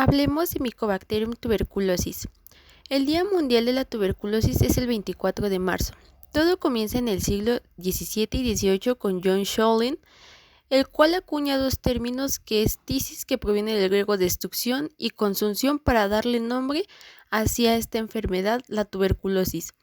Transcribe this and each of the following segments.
Hablemos de Mycobacterium tuberculosis. El Día Mundial de la Tuberculosis es el 24 de marzo. Todo comienza en el siglo XVII y XVIII con John Schölling, el cual acuña dos términos que es tisis, que proviene del griego destrucción, y consunción para darle nombre hacia esta enfermedad, la tuberculosis.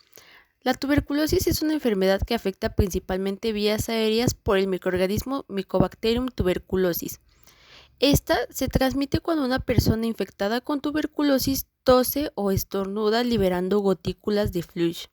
La tuberculosis es una enfermedad que afecta principalmente vías aéreas por el microorganismo Mycobacterium tuberculosis. Esta se transmite cuando una persona infectada con tuberculosis tose o estornuda liberando gotículas de flujo,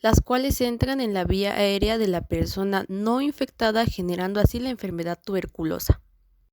las cuales entran en la vía aérea de la persona no infectada, generando así la enfermedad tuberculosa.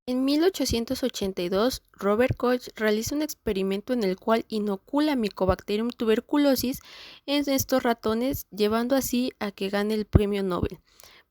En 1882, Robert Koch realiza un experimento en el cual inocula Mycobacterium tuberculosis en estos ratones, llevando así a que gane el premio Nobel,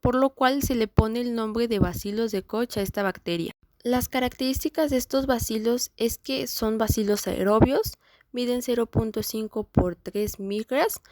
por lo cual se le pone el nombre de bacilos de Koch a esta bacteria. Las características de estos bacilos es que son bacilos aerobios, miden 0.5 por 3 micras,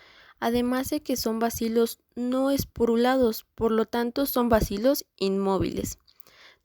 además de que son bacilos no esporulados, por lo tanto son bacilos inmóviles.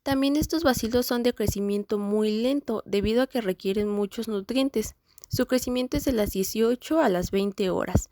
También estos bacilos son de crecimiento muy lento debido a que requieren muchos nutrientes. Su crecimiento es de las 18 a las 20 horas.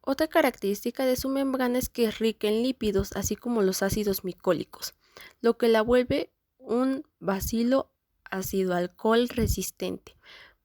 Otra característica de su membrana es que es rica en lípidos, así como los ácidos micólicos, lo que la vuelve un bacilo ácido alcohol resistente.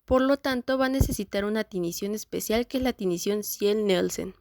Por lo tanto, va a necesitar una tinición especial, que es la tinición Ziel-Nielsen.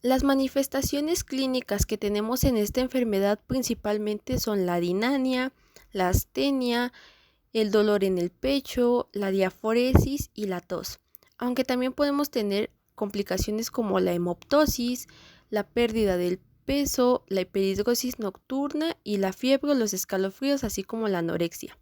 Las manifestaciones clínicas que tenemos en esta enfermedad principalmente son la dinania, la astenia, el dolor en el pecho, la diaforesis y la tos. Aunque también podemos tener complicaciones como la hemoptosis, la pérdida del peso, la hiperhidrosis nocturna y la fiebre o los escalofríos, así como la anorexia.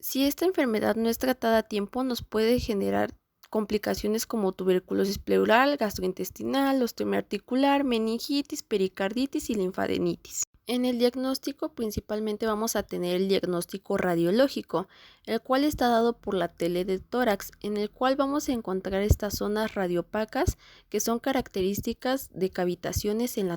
Si esta enfermedad no es tratada a tiempo, nos puede generar complicaciones como tuberculosis pleural, gastrointestinal, osteomía articular, meningitis, pericarditis y linfadenitis. En el diagnóstico principalmente vamos a tener el diagnóstico radiológico, el cual está dado por la tele de tórax, en el cual vamos a encontrar estas zonas radiopacas que son características de cavitaciones en la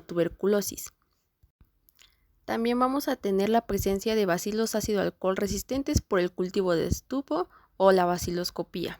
tuberculosis. También vamos a tener la presencia de bacilos ácido alcohol resistentes por el cultivo de estupo o la baciloscopía.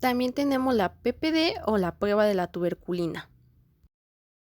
También tenemos la PPD o la prueba de la tuberculina.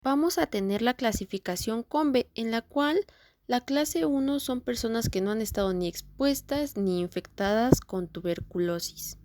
Vamos a tener la clasificación CONVE, en la cual la clase 1 son personas que no han estado ni expuestas ni infectadas con tuberculosis.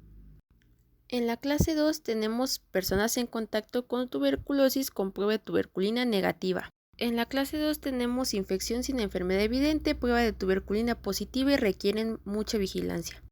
En la clase 2 tenemos personas en contacto con tuberculosis con prueba de tuberculina negativa. En la clase 2 tenemos infección sin enfermedad evidente, prueba de tuberculina positiva y requieren mucha vigilancia.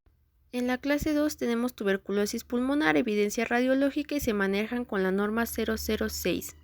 En la clase 2 tenemos tuberculosis pulmonar, evidencia radiológica y se manejan con la norma 006.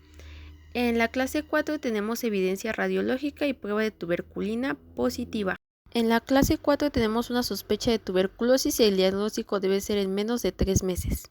En la clase 4 tenemos evidencia radiológica y prueba de tuberculina positiva. En la clase 4 tenemos una sospecha de tuberculosis y el diagnóstico debe ser en menos de 3 meses.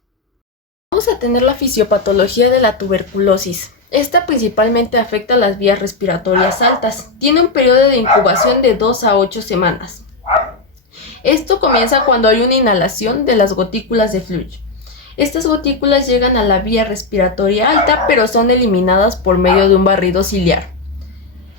Vamos a tener la fisiopatología de la tuberculosis. Esta principalmente afecta las vías respiratorias altas. Tiene un periodo de incubación de 2 a 8 semanas. Esto comienza cuando hay una inhalación de las gotículas de flujo. Estas gotículas llegan a la vía respiratoria alta, pero son eliminadas por medio de un barrido ciliar.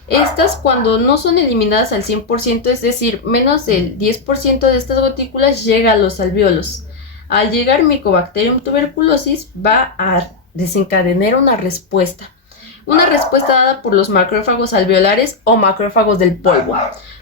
Estas, cuando no son eliminadas al 100%, es decir, menos del 10% de estas gotículas llega a los alvéolos. Al llegar Mycobacterium tuberculosis va a desencadenar una respuesta dada por los macrófagos alveolares o macrófagos del polvo,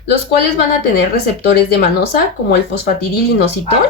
los cuales van a tener receptores de manosa como el fosfatidil-inositol,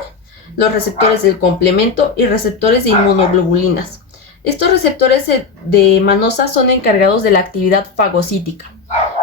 los receptores del complemento y receptores de inmunoglobulinas. Estos receptores de manosa son encargados de la actividad fagocítica.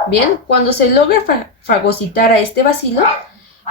Bien, cuando se logra fagocitar a este bacilo,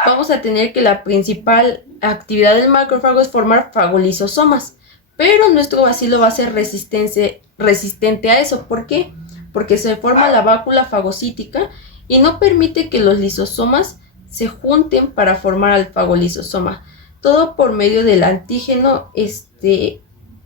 vamos a tener que la principal actividad del macrófago es formar fagolisosomas, pero nuestro bacilo va a ser resistente a eso. ¿Por qué? Porque se forma la vácula fagocítica y no permite que los lisosomas se junten para formar al fagolisosoma. Todo por medio del antígeno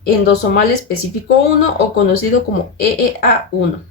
endosomal específico 1 o conocido como EEA1.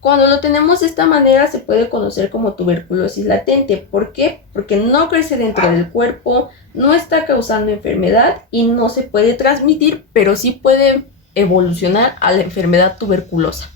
Cuando lo tenemos de esta manera se puede conocer como tuberculosis latente. ¿Por qué? Porque no crece dentro del cuerpo, no está causando enfermedad y no se puede transmitir, pero sí puede evolucionar a la enfermedad tuberculosa.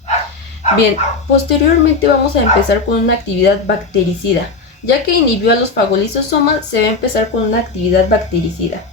Bien, posteriormente vamos a empezar con una actividad bactericida. Ya que inhibió a los fagolisosomas, se va a empezar con una actividad bactericida,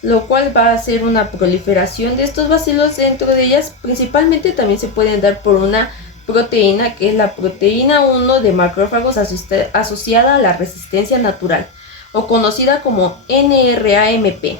lo cual va a hacer una proliferación de estos bacilos dentro de ellas. Principalmente también se pueden dar por una proteína, que es la proteína 1 de macrófagos asociada a la resistencia natural, o conocida como NRAMP.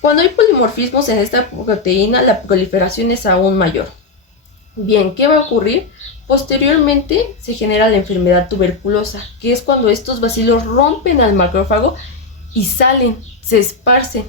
Cuando hay polimorfismos en esta proteína, la proliferación es aún mayor. Bien, ¿qué va a ocurrir? Posteriormente se genera la enfermedad tuberculosa, que es cuando estos bacilos rompen al macrófago y salen, se esparcen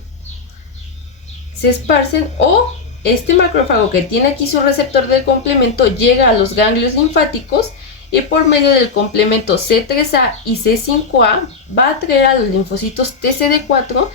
o este macrófago que tiene aquí su receptor del complemento llega a los ganglios linfáticos y por medio del complemento C3A y C5A va a atraer a los linfocitos TCD4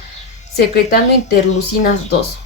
secretando interleucinas 2.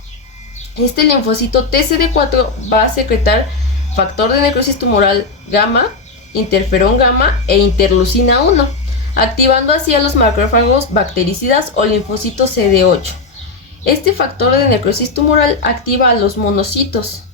Este linfocito TCD4 va a secretar factor de necrosis tumoral gamma, interferón gamma e interleucina 1, activando así a los macrófagos bactericidas o linfocitos CD8. Este factor de necrosis tumoral activa a los monocitos.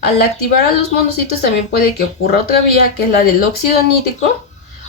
Al activar a los monocitos también puede que ocurra otra vía, que es la del óxido nítrico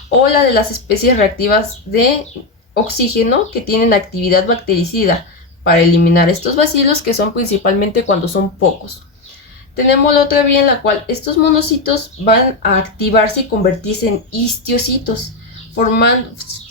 o la de las especies reactivas de oxígeno que tienen actividad bactericida para eliminar estos bacilos, que son principalmente cuando son pocos. Tenemos la otra vía en la cual estos monocitos van a activarse y convertirse en histiocitos,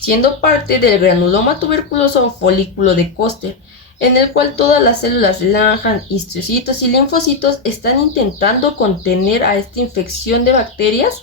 siendo parte del granuloma tuberculoso o folículo de Koster, en el cual todas las células de Langhans, histocitos y linfocitos están intentando contener a esta infección de bacterias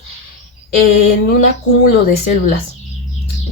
en un acúmulo de células.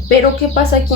Pero ¿qué pasa aquí?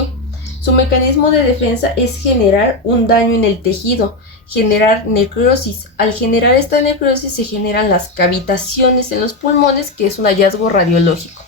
Su mecanismo de defensa es generar un daño en el tejido, generar necrosis. Al generar esta necrosis se generan las cavitaciones en los pulmones, que es un hallazgo radiológico.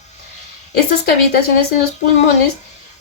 Estas cavitaciones en los pulmones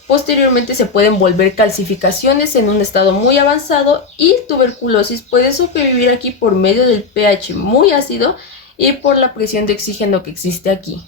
posteriormente se pueden volver calcificaciones en un estado muy avanzado, y tuberculosis puede sobrevivir aquí por medio del pH muy ácido y por la presión de oxígeno que existe aquí.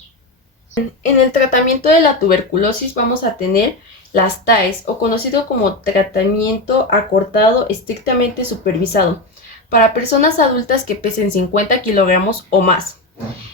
En el tratamiento de la tuberculosis vamos a tener las TAES, o conocido como tratamiento acortado estrictamente supervisado, para personas adultas que pesen 50 kilogramos o más.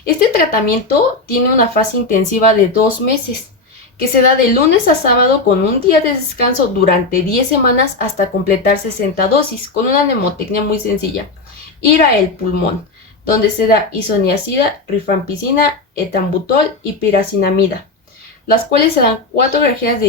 Este tratamiento tiene una fase intensiva de 2 meses, que se da de lunes a sábado con un día de descanso durante 10 semanas hasta completar 60 dosis, con una mnemotecnia muy sencilla: ir a el pulmón, donde se da isoniazida, rifampicina, etambutol y piracinamida, las cuales se dan 4 grajeas de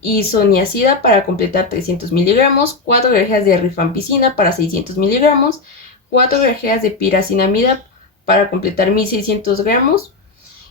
isoniazida para completar 300 miligramos, 4 grajeas de rifampicina para 600 miligramos, 4 grajeas de piracinamida para completar 1600 gramos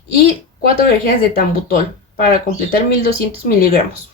y 4 grajeas de etambutol para completar 1200 miligramos.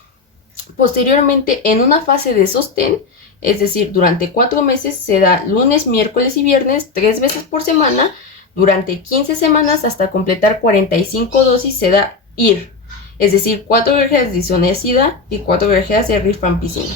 Posteriormente, en una fase de sostén, es decir, durante 4 meses, se da lunes, miércoles y viernes 3 veces por semana. Durante 15 semanas hasta completar 45 dosis se da IR, es decir, 4 grajeas de isoniazida y 4 grajeas de rifampicina.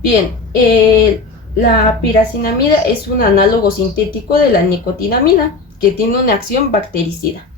Bien, la piracinamida es un análogo sintético de la nicotinamida que tiene una acción bactericida.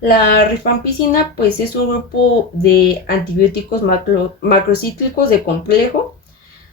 La rifampicina pues es un grupo de antibióticos macrocíclicos de complejo,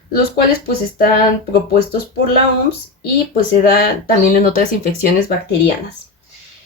los cuales pues están propuestos por la OMS y pues se da también en otras infecciones bacterianas.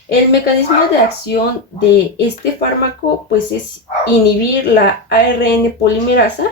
El mecanismo de acción de este fármaco pues es inhibir la ARN polimerasa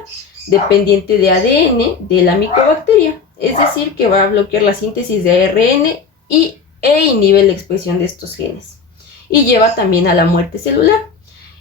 dependiente de ADN de la micobacteria, es decir, que va a bloquear la síntesis de ARN e inhibe la expresión de estos genes, y lleva también a la muerte celular.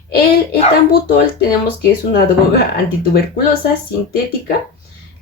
El etambutol tenemos que es una droga antituberculosa sintética,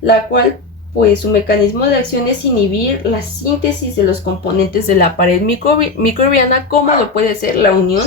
la cual pues su mecanismo de acción es inhibir la síntesis de los componentes de la pared microbiana, como lo puede ser la unión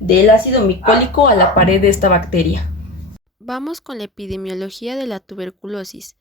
del ácido micólico a la pared de esta bacteria. Vamos con la epidemiología de la tuberculosis.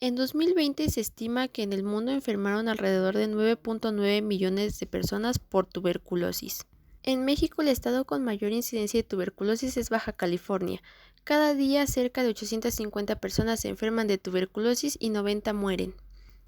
En 2020 se estima que en el mundo enfermaron alrededor de 9.9 millones de personas por tuberculosis. En México, el estado con mayor incidencia de tuberculosis es Baja California. Cada día cerca de 850 personas se enferman de tuberculosis y 90 mueren.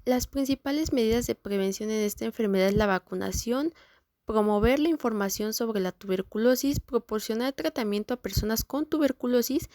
Las principales medidas de prevención en esta enfermedad es la vacunación, promover la información sobre la tuberculosis, proporcionar tratamiento a personas con tuberculosis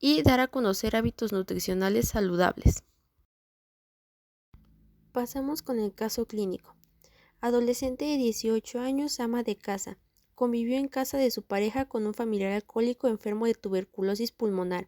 y dar a conocer hábitos nutricionales saludables. Pasamos con el caso clínico. Adolescente de 18 años, ama de casa. convivió en casa de su pareja con un familiar alcohólico enfermo de tuberculosis pulmonar.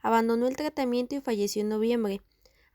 Abandonó el tratamiento y falleció en noviembre.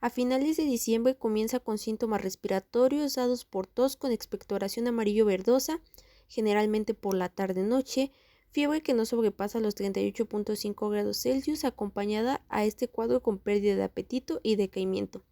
A finales de diciembre comienza con síntomas respiratorios dados por tos con expectoración amarillo-verdosa, generalmente por la tarde-noche, fiebre que no sobrepasa los 38.5 grados Celsius, acompañada a este cuadro con pérdida de apetito y decaimiento.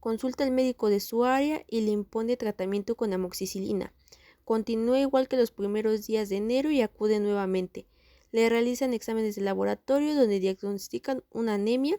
Consulta al médico de su área y le impone tratamiento con amoxicilina. Continúa igual que los primeros días de enero y acude nuevamente. Le realizan exámenes de laboratorio donde diagnostican una anemia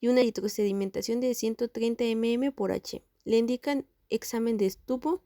y una eritrosedimentación de 130 mm por H. Le indican examen de estupo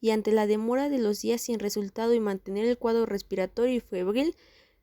y ante la demora de los días sin resultado y mantener el cuadro respiratorio y febril,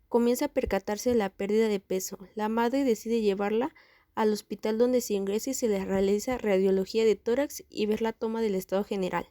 comienza a percatarse de la pérdida de peso. La madre decide llevarla al hospital donde se ingresa y se le realiza radiología de tórax y ver la toma del estado general.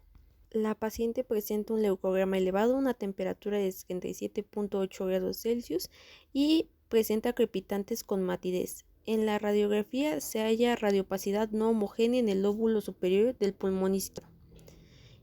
La paciente presenta un leucograma elevado, una temperatura de 37.8 grados Celsius y presenta crepitantes con matidez. En la radiografía se halla radiopacidad no homogénea en el lóbulo superior del pulmón izquierdo.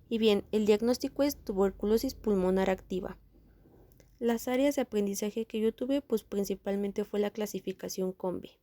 Y bien, el diagnóstico es tuberculosis pulmonar activa. Las áreas de aprendizaje que yo tuve, pues principalmente fue la clasificación COMBE.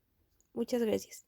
Muchas gracias.